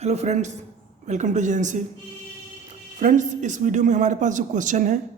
Hello friends, welcome to JNC. Friends, इस video में हमारे पास जो क्वेश्चन है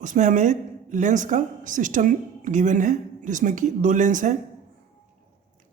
उसमें हमें एक लेंस का सिस्टम गिवन है जिसमें कि दो लेंस हैं।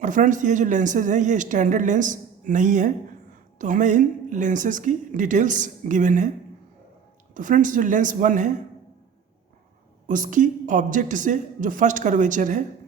और फ्रेंड्स, ये जो लेंसेज हैं ये स्टैंडर्ड लेंस नहीं है, तो हमें इन लेंसेज की डिटेल्स गिवन है। तो फ्रेंड्स, जो लेंस 1 है उसकी ऑब्जेक्ट से जो फर्स्ट कर्वेचर है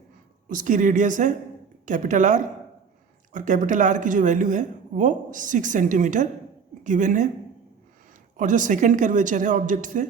उसकी रेडियस है कैपिटल आर, और कैपिटल आर की जो वैल्यू है वो 6 सेंटीमीटर गिवन है। और जो सेकंड कर्वेचर है ऑब्जेक्ट से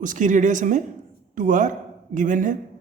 उसकी रेडियस हमें 2r गिवन है।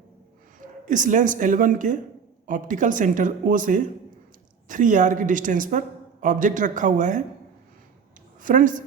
इस लेंस L1 के ऑप्टिकल सेंटर O से 3r की डिस्टेंस पर ऑब्जेक्ट रखा हुआ है। फ्रेंड्स,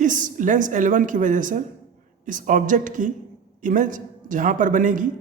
इस लेंस L1 की वजह से इस ऑब्जेक्ट की इमेज जहाँ पर बनेगी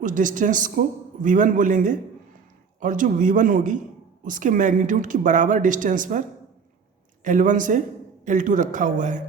उस डिस्टेंस को V1 बोलेंगे, और जो V1 होगी उसके मैग्नीट्यूड की बराबर डिस्टेंस पर L1 से L2 रखा हुआ है।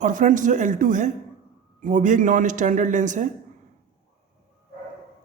और फ्रेंड्स, जो L2 है वो भी एक नॉन स्टैंडर्ड लेंस है।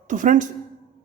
तो फ्रेंड्स,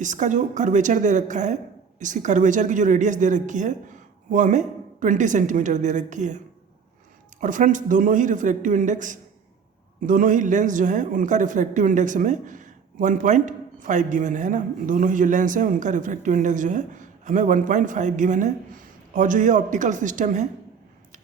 इसका जो कर्वेचर दे रखा है, इसकी कर्वेचर की जो रेडियस दे रखी है वो हमें 20 सेंटीमीटर दे रखी है। और फ्रेंड्स, दोनों ही लेंस जो हैं उनका रिफ्रैक्टिव इंडेक्स हमें 1.5 गिवन है ना। दोनों ही जो लेंस हैं उनका रिफ्रैक्टिव इंडेक्स जो है हमें 1.5 गिवन है। और जो ये ऑप्टिकल सिस्टम है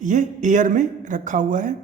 ये एयर में रखा हुआ है।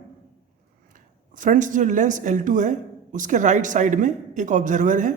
फ्रेंड्स, जो लेंस L2 है उसके राइट साइड में एक ऑब्जर्वर है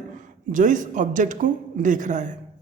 जो इस ऑब्जेक्ट को देख रहा है।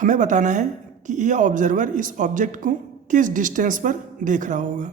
हमें बताना है कि ये ऑब्जर्वर इस ऑब्जेक्ट को किस डिस्टेंस पर देख रहा होगा,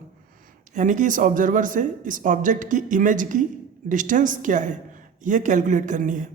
यानी कि इस ऑब्जर्वर से इस ऑब्जेक्ट की इमेज की डिस्टेंस क्या है ये कैलकुलेट करनी है।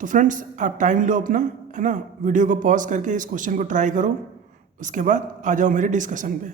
तो फ्रेंड्स, आप टाइम लो अपना, है ना, वीडियो को पॉज करके इस क्वेश्चन को ट्राई करो, उसके बाद आ जाओ मेरे डिस्कशन पे।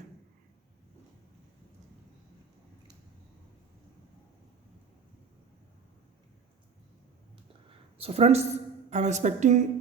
So friends, I am expecting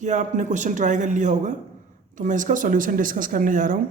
कि आपने क्वेश्चन ट्राई कर लिया होगा, तो मैं इसका सॉल्यूशन डिस्कस करने जा रहा हूँ।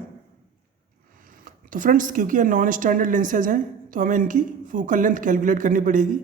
तो फ्रेंड्स, क्योंकि ये नॉन स्टैंडर्ड लेंसेज हैं तो हमें इनकी फोकल लेंथ कैलकुलेट करनी पड़ेगी,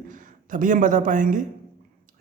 तभी हम बता पाएंगे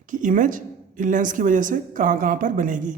कि इमेज इन लेंस की वजह से कहाँ कहाँ पर बनेगी।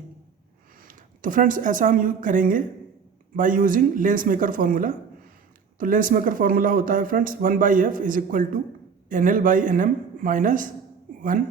तो फ्रेंड्स, ऐसा हम करेंगे by using lens maker formula. तो लेंस मेकर फार्मूला होता है friends 1/f is equal to NL/NM minus 1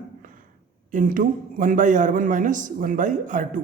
into 1/R1 minus 1/R2।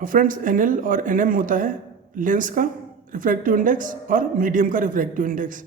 और फ्रेंड्स, NL और NM होता है लेंस का रिफ्रैक्टिव इंडेक्स और मीडियम का रिफ्रैक्टिव इंडेक्स।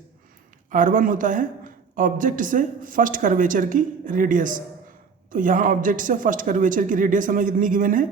R1 होता है ऑब्जेक्ट से फर्स्ट कर्वेचर की रेडियस। तो यहाँ ऑब्जेक्ट से फर्स्ट कर्वेचर की रेडियस हमें कितनी गिवन है,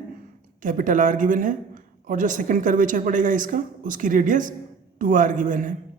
कैपिटल R गिवन है। और जो सेकंड कर्वेचर पड़ेगा इसका उसकी रेडियस 2r गिवन है।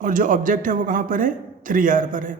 और जो ऑब्जेक्ट है वो कहाँ पर है, 3r पर है।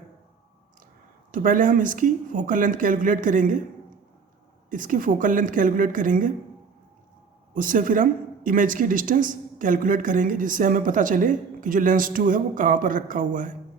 तो पहले हम इसकी फोकल लेंथ कैलकुलेट करेंगे, उससे फिर हम इमेज की डिस्टेंस कैलकुलेट करेंगे, जिससे हमें पता चले कि जो लेंस 2 है वो कहाँ पर रखा हुआ है।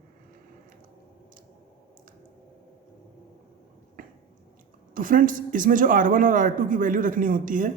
तो फ्रेंड्स, इसमें जो R1 और R2 की वैल्यू रखनी होती है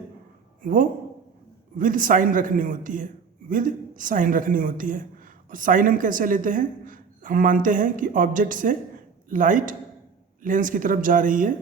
वो विद साइन रखनी होती है। और साइन हम कैसे लेते हैं, हम मानते हैं कि ऑब्जेक्ट से लाइट लेंस की तरफ जा रही है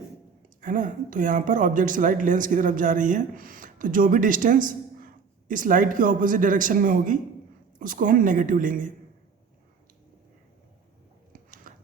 ना। तो यहाँ पर ऑब्जेक्ट से लाइट लेंस की तरफ जा रही है, तो जो भी डिस्टेंस इस लाइट के ऑपोजिट डायरेक्शन में होगी उसको हम नेगेटिव लेंगे।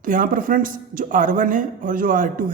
तो यहाँ पर फ्रेंड्स, जो R1 है और जो R2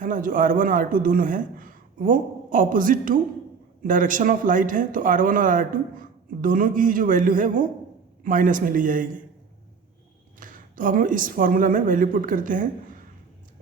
है ना, जो R1 R2 दोनों हैं वो opposite to direction of light है। तो R1 और R2 दोनों की जो वैल्यू है वो माइनस में ली जाएगी। तो अब हम इस फॉर्मूला में वैल्यू पुट करते हैं।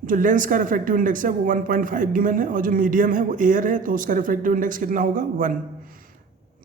जो लेंस का रिफ्रैक्टिव इंडेक्स है वो 1.5 गिवन है, और जो मीडियम है वो एयर है, तो उसका रिफ्रैक्टिव इंडेक्स कितना होगा, 1।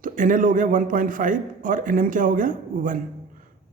तो NL हो गया 1.5 और NM क्या हो गया, 1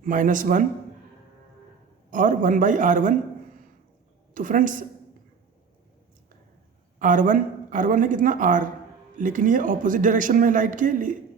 माइनस 1 और 1/R1। तो फ्रेंड्स, R1 है कितना, R, लेकिन ये ऑपोजिट डायरेक्शन में लाइट के लिए,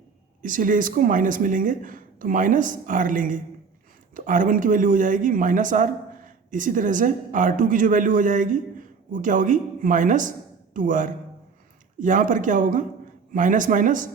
इसीलिए इसको माइनस में लेंगे, तो माइनस R लेंगे। तो R1 की वैल्यू हो जाएगी माइनस R। इसी तरह से R2 की जो वैल्यू हो जाएगी वो क्या होगी, माइनस 2R। यहाँ पर क्या होगा, माइनस माइनस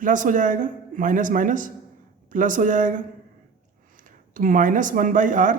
प्लस हो जाएगा, माइनस माइनस प्लस हो जाएगा। तो माइनस 1/R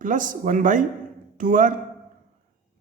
प्लस 1/2R।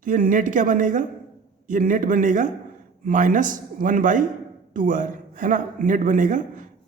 तो ये नेट क्या बनेगा, ये नेट बनेगा -1/2r, है ना, नेट बनेगा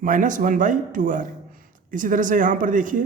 -1/2r। इसी तरह से यहाँ पर देखिए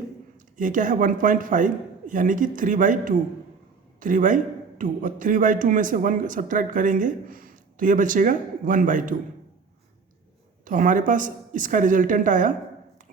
ये क्या है 1.5 यानी कि 3/2 और 3/2 में से 1 सब्ट्रैक्ट करेंगे तो ये बचेगा 1/2। तो हमारे पास इसका रिजल्टेंट आया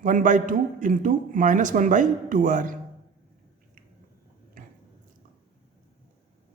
1/2 इंटू -1/2r।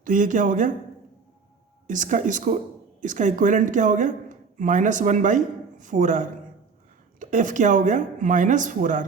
तो ये क्या हो गया, इसका इक्विवेलेंट क्या हो गया -1/4r। तो f क्या हो गया -4r,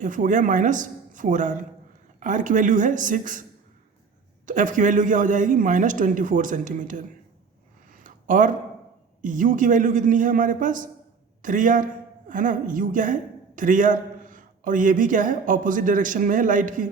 f हो गया -4r। r की वैल्यू है 6, तो f की वैल्यू क्या हो जाएगी -24 सेंटीमीटर। और u की वैल्यू कितनी है हमारे पास 3r, है ना, u क्या है 3r। और ये भी क्या है ऑपोजिट डायरेक्शन में है लाइट की,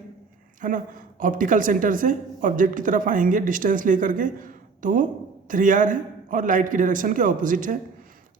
है ना, ऑप्टिकल सेंटर से ऑब्जेक्ट की तरफ आएंगे डिस्टेंस लेकर के, तो वो 3r है और लाइट की डायरेक्शन के ऑपोजिट है।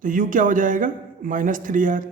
तो u क्या हो जाएगा -3r।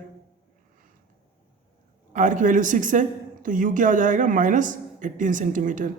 r की वैल्यू 6 है तो u क्या हो जाएगा -18 सेंटीमीटर।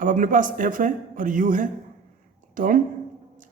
अब अपने पास f है और u है, तो हम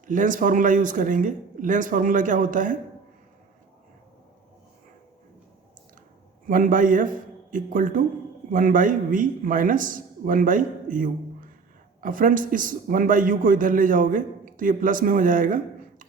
लेंस फार्मूला यूज़ करेंगे। लेंस फार्मूला क्या होता है 1/f equal to 1/v minus 1/u। अब फ्रेंड्स इस 1/u को इधर ले जाओगे तो ये प्लस में हो जाएगा,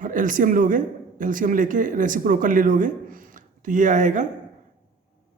और एलसीएम लोगे, एलसीएम लेके रेसिप्रोकल ले लोगे तो ये आएगा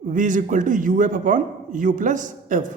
v is equal to uf upon u plus f।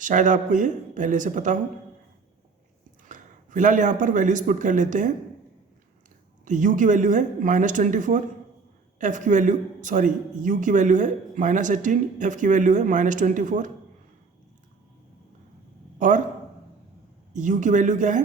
शायद आपको ये पहले से पता हो। फिलहाल यहाँ पर वैल्यूज़ पुट कर लेते हैं। तो u की वैल्यू है -24, f की वैल्यू u की वैल्यू है -18, f की वैल्यू है -24, और u की वैल्यू क्या है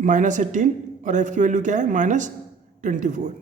-18 और f की वैल्यू क्या है -24।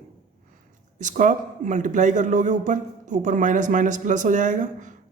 इसको आप मल्टीप्लाई कर लोगे ऊपर, तो ऊपर माइनस माइनस प्लस हो जाएगा,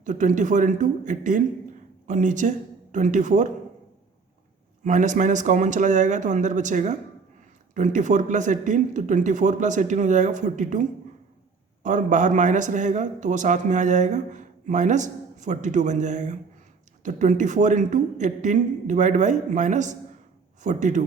तो 24 इंटू 18 और नीचे 24, माइनस माइनस कॉमन चला जाएगा तो अंदर बचेगा 24 प्लस 18, तो 24 प्लस 18 हो जाएगा 42, और बाहर माइनस रहेगा तो वो साथ में आ जाएगा -42 बन जाएगा। तो 24 इंटू 18 डिवाइड बाई -42,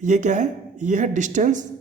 ये क्या है, ये है distance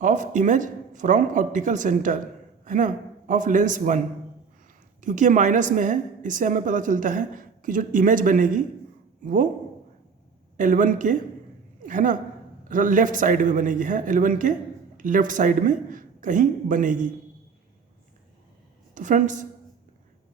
of image from optical centre, है ना, ऑफ लेंस 1। क्योंकि ये माइनस में है, इससे हमें पता चलता है कि जो इमेज बनेगी वो L1 के, है ना, लेफ़्ट साइड में बनेगी, है L1 के लेफ़्ट साइड में कहीं बनेगी। तो फ्रेंड्स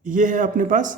ये है अपने पास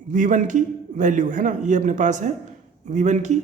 V1 की वैल्यू, है ना, ये अपने पास है V1 की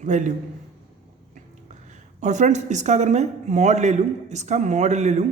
वैल्यू। और फ्रेंड्स इसका अगर मैं मॉड ले लूँ, इसका मॉड ले लूँ,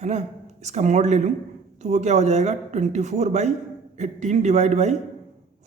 है ना, इसका मॉड ले लूँ तो वो क्या हो जाएगा 24/18 डिवाइड बाई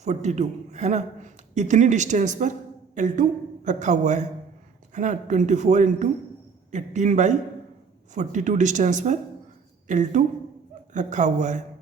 42, है ना। इतनी डिस्टेंस पर L2 रखा हुआ है ना, 24 इंटू 18/42 डिस्टेंस पर L2 रखा हुआ है।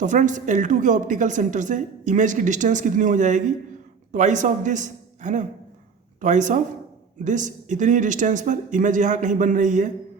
तो फ्रेंड्स L2 के ऑप्टिकल सेंटर से इमेज की डिस्टेंस कितनी हो जाएगी, ट्वाइस ऑफ दिस, है ना, ट्वाइस ऑफ दिस। इतनी डिस्टेंस पर इमेज यहाँ कहीं बन रही है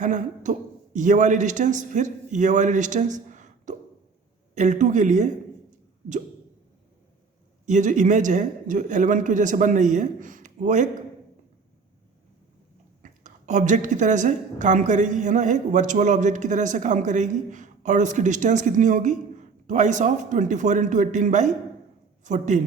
ना, तो ये वाली डिस्टेंस फिर ये वाली डिस्टेंस। तो L2 के लिए जो ये जो इमेज है जो L1 की वजह से बन रही है वो एक ऑब्जेक्ट की तरह से काम करेगी, है ना, एक वर्चुअल ऑब्जेक्ट की तरह से काम करेगी, और उसकी डिस्टेंस कितनी होगी ट्वाइस ऑफ 24 इंटू 18/14।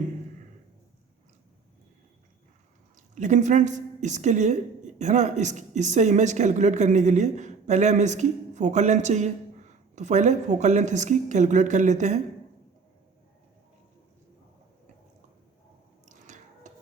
लेकिन फ्रेंड्स इसके लिए, है ना, इससे इमेज कैलकुलेट करने के लिए पहले हमें इसकी फोकल लेंथ चाहिए। तो पहले फोकल लेंथ इसकी कैलकुलेट कर लेते हैं।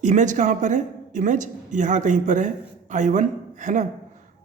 इमेज कहाँ पर है, इमेज यहाँ कहीं पर है I1, है ना।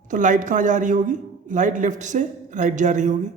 तो लाइट कहाँ जा रही होगी, लाइट लेफ्ट से राइट जा रही होगी,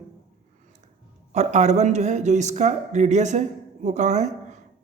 और R1 जो है, जो इसका रेडियस है वो कहाँ है,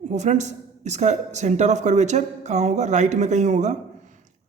वो फ्रेंड्स इसका सेंटर ऑफ कर्वेचर कहाँ होगा, राइट में कहीं होगा,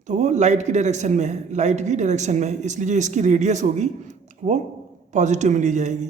तो वो लाइट की डायरेक्शन में है, लाइट की डायरेक्शन में है, इसलिए जो इसकी रेडियस होगी वो पॉजिटिव में ली जाएगी।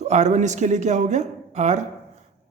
तो R1 इसके लिए क्या हो गया R,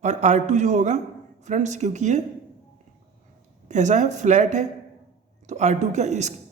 और R2 जो होगा फ्रेंड्स, क्योंकि ये कैसा है, फ्लैट है, तो R2 क्या,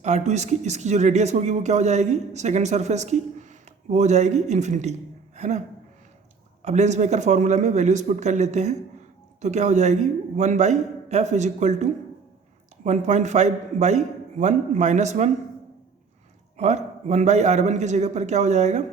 R2 इसकी जो रेडियस होगी वो क्या हो जाएगी सेकंड सरफेस की, वो हो जाएगी इन्फिनिटी, है ना। अब लेंस मेकर फार्मूला में वैल्यूज़ पुट कर लेते हैं, तो क्या हो जाएगी 1/2 एफ इज इक्वल टू 1.5/1 - 1 और 1/r1 की जगह पर क्या हो जाएगा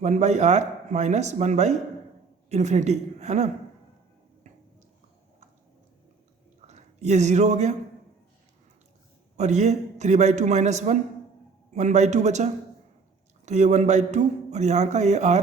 1/r - 1/∞, है ना। ये 0 हो गया और ये 3/2 - 1 1/2 बचा, तो ये 1/2 और यहाँ का ये r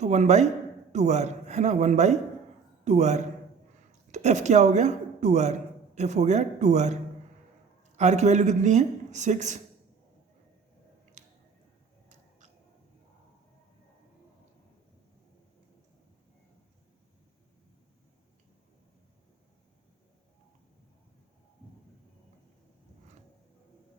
तो 1/2r, है ना, 1/2r। तो f क्या हो गया 2r, f हो गया 2r। r की वैल्यू कितनी है 6।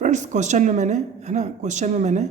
फ्रेंड्स क्वेश्चन में मैंने, है ना, क्वेश्चन में मैंने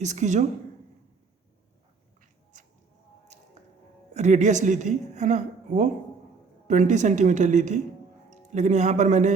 इसकी जो रेडियस ली थी, है ना, वो 20 सेंटीमीटर ली थी, लेकिन यहाँ पर मैंने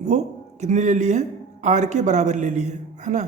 वो कितनी ले ली है r के बराबर ले ली है ना,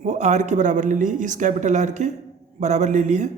वो r के बराबर ले ली है, इस कैपिटल R के बराबर ले ली है।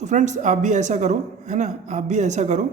तो फ्रेंड्स आप भी ऐसा करो, है ना, आप भी ऐसा करो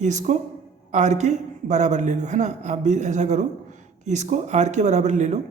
कि इसको r के बराबर ले लो, है ना, आप भी ऐसा करो कि इसको r के बराबर ले लो,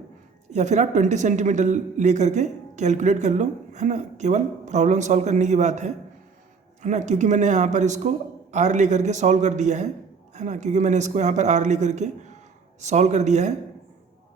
या फिर आप 20 सेंटीमीटर ले करके कैलकुलेट कर लो, है ना, केवल प्रॉब्लम सॉल्व करने की बात है ना, क्योंकि मैंने यहाँ पर इसको r ले करके सॉल्व कर दिया है ना, क्योंकि मैंने इसको यहाँ पर r ले करके सॉल्व कर दिया है।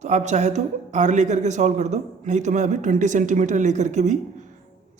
तो आप चाहे तो r ले करके सॉल्व कर दो, नहीं तो मैं अभी 20 सेंटीमीटर ले करके भी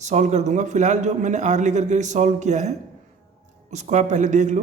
सॉल्व कर दूंगा। फिलहाल जो मैंने r ले करके सॉल्व किया है उसको आप पहले देख लो।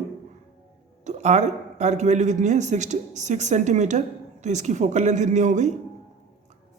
तो r की वैल्यू कितनी है 6 सेंटीमीटर, तो इसकी फोकल लेंथ कितनी हो गई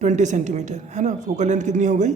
20 सेंटीमीटर, है ना, फोकल लेंथ कितनी हो गई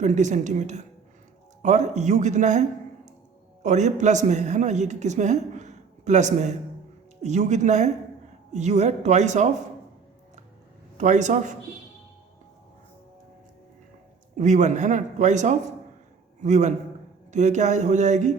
20 सेंटीमीटर। और u कितना है, और ये प्लस में है ना, ये किस में है प्लस में है। u कितना है, u है ट्वाइस ऑफ v1, है ना, ट्वाइस ऑफ v1। तो ये क्या हो जाएगी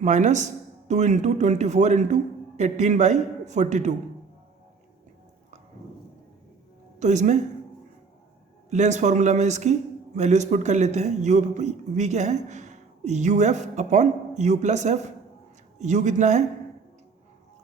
-2 × 24 × 18/42। तो इसमें लेंस फार्मूला में इसकी वैल्यूज पुट कर लेते हैं। यू वी क्या है UF/U + F। u कितना है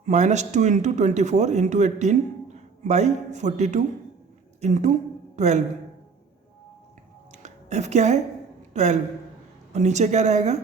-2 × 24 × 18/42 × 12। f क्या है 12, और नीचे क्या रहेगा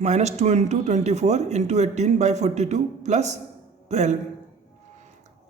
-2 × 24 × 18/42 + 12।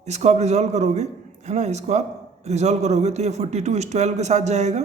इसको आप रिजॉल्व करोगे, है ना, इसको आप रिजॉल्व करोगे तो ये 42 इस 12 के साथ जाएगा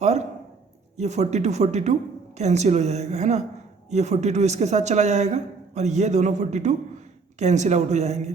और ये 42 कैंसिल हो जाएगा, है ना, ये 42 इसके साथ चला जाएगा और ये दोनों 42 कैंसिल आउट हो जाएंगे।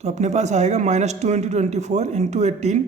तो अपने पास आएगा -2 × 24 × 18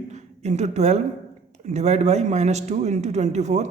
× 12 डिवाइड बाई -2 × 24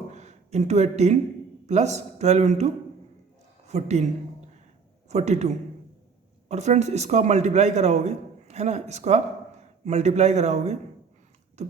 × 18 + 12 × 42। और फ्रेंड्स इसको आप मल्टीप्लाई कराओगे, है ना, इसको आप मल्टीप्लाई कराओगे तो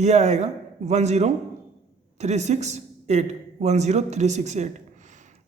ये आएगा 10368।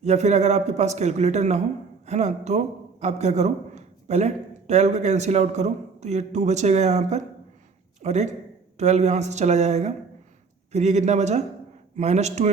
या फिर अगर आपके पास कैलकुलेटर ना हो, है ना, तो आप क्या करो पहले 12 का कैंसिल आउट करो, तो ये 2 बचेगा यहाँ पर और एक 12 यहाँ से चला जाएगा। फिर ये कितना बचा -2 ×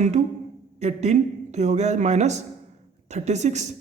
18, तो ये हो गया -36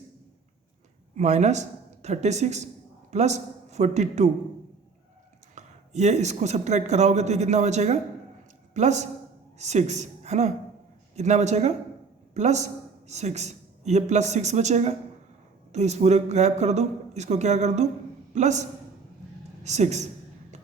+ 42। ये इसको सब्ट्रैक्ट कराओगे तो ये कितना बचेगा +6, है ना, कितना बचेगा +6, ये +6 बचेगा। तो इस पूरे को गायब कर दो, इसको क्या कर दो +6।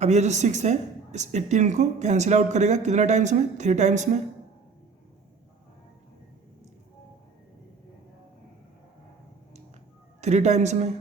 अब ये जो 6 है इस 18 को कैंसिल आउट करेगा कितना टाइम्स में 3 टाइम्स में,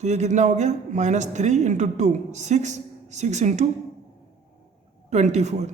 तो ये कितना हो गया -3 × 2 6 × 24,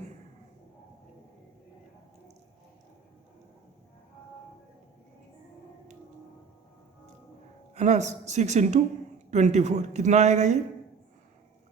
है ना, 6 × 24 कितना आएगा ये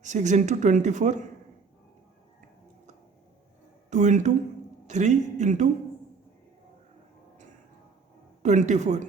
6 × 24 2 × 3 × 24।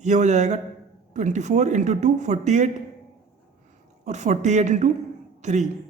ये हो जाएगा 24 × 2 48 और 48 इंटू 3,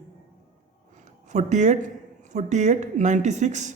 48 96,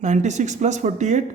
96 प्लस 48,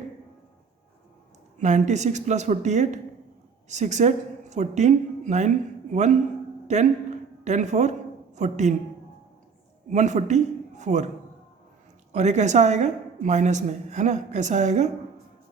96 प्लस 48, 6 8 14, 9 1 10, 10 4 14, 144। और ये कैसा आएगा? माइनस में, है ना? कैसा आएगा?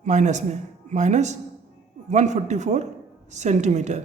माइनस में, -144 सेंटीमीटर।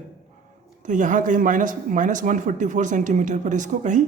तो यहाँ कहीं -144 सेंटीमीटर पर इसको कहीं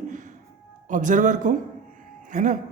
ऑब्जर्वर को, है ना,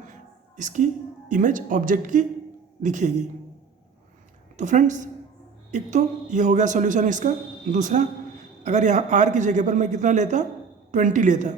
इसकी इमेज ऑब्जेक्ट की दिखेगी। तो फ्रेंड्स, एक तो ये हो गया सॉल्यूशन इसका। दूसरा, अगर यहाँ आर की जगह पर मैं कितना लेता, 20 लेता,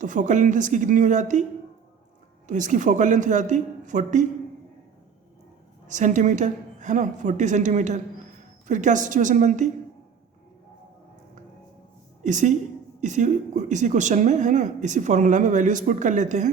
तो फोकल लेंथ इसकी कितनी हो जाती? तो इसकी फोकल लेंथ हो जाती 40 सेंटीमीटर, है ना, 40 सेंटीमीटर। फिर क्या सिचुएशन बनती? इसी क्वेश्चन में, है ना, इसी फॉर्मूला में वैल्यूज पुट कर लेते हैं।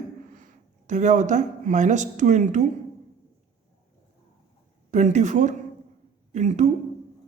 तो क्या होता है? -2 into 24 into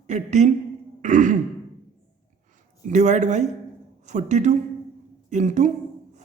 18 divide by 42 into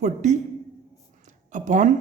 40 upon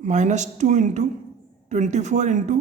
-2 into 24 into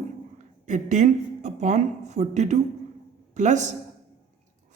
18 upon 42 plus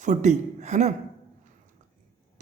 40, है ना।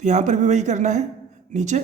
तो यहाँ पर भी वही करना है, नीचे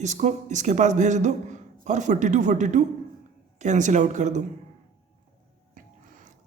इसको इसके पास भेज दो और 42 कैंसिल आउट कर दो।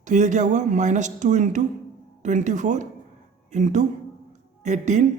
तो ये क्या हुआ? -2 into 24 into 18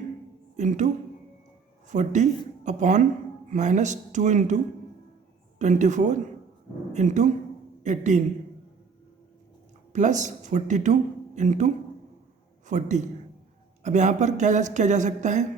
into 40 upon -2 into 24 into 18 plus 42 into 40। अब यहाँ पर क्या किया जा सकता है?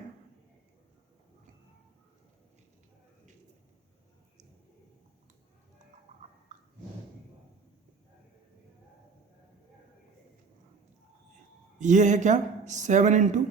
ये है क्या? 7 इंटू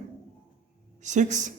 6।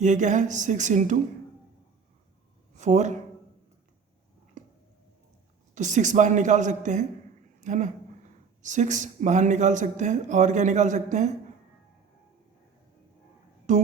ये क्या है? 6 इंटू 4। तो 6 बाहर निकाल सकते हैं, है ना, 6 बाहर निकाल सकते हैं। और क्या निकाल सकते हैं? 2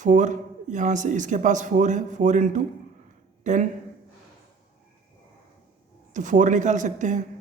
4, यहाँ से इसके पास 4 है, 4 इंटू 10, तो 4 निकाल सकते हैं।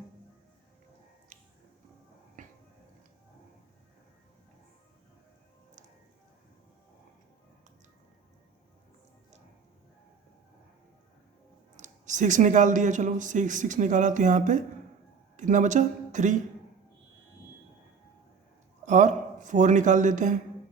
सिक्स निकाल दिया, चलो 6 निकाला, तो यहाँ पे कितना बचा? 3 और 4 निकाल देते हैं।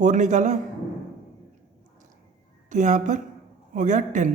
4 निकाला तो यहाँ पर हो गया 10।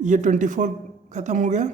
ये 24 ख़त्म हो गया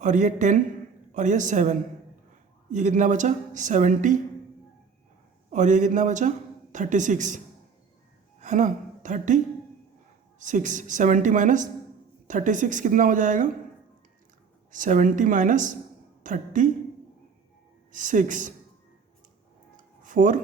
और ये 10 और ये 7, ये कितना बचा? 70 और ये कितना बचा? 36, है ना, 36। 70 माइनस 36 कितना हो जाएगा? 70 माइनस 36, 4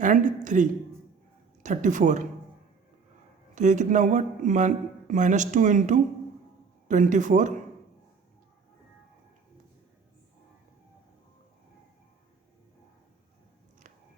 एंड 3, 34। तो ये कितना हुआ? -2 into 24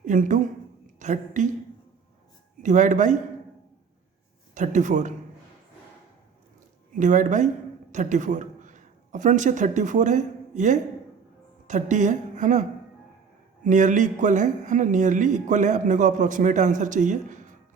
into 30 divide by 34 divide by 34। अब फ्रेंड्स, ये 34 है, ये 30 है ना, नियरली इक्वल है ना, नियरली इक्वल है। अपने को अप्रॉक्सीमेट आंसर चाहिए,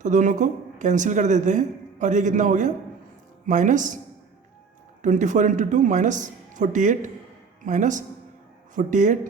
तो दोनों को कैंसिल कर देते हैं। और ये कितना हो गया? -24 इंटू 2 -48, -48।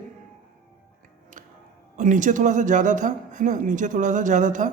और नीचे थोड़ा सा ज़्यादा था, है ना, नीचे थोड़ा सा ज़्यादा था,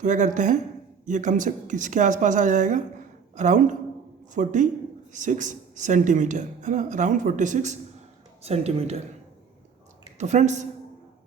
तो क्या करते हैं, ये कम से किसके आसपास आ जाएगा? अराउंड 46 सेंटीमीटर, है ना, अराउंड 46 सेंटीमीटर। तो फ्रेंड्स,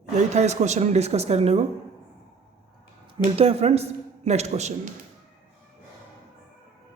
यही था इस क्वेश्चन में डिस्कस करने को। मिलते हैं फ्रेंड्स नेक्स्ट क्वेश्चन में।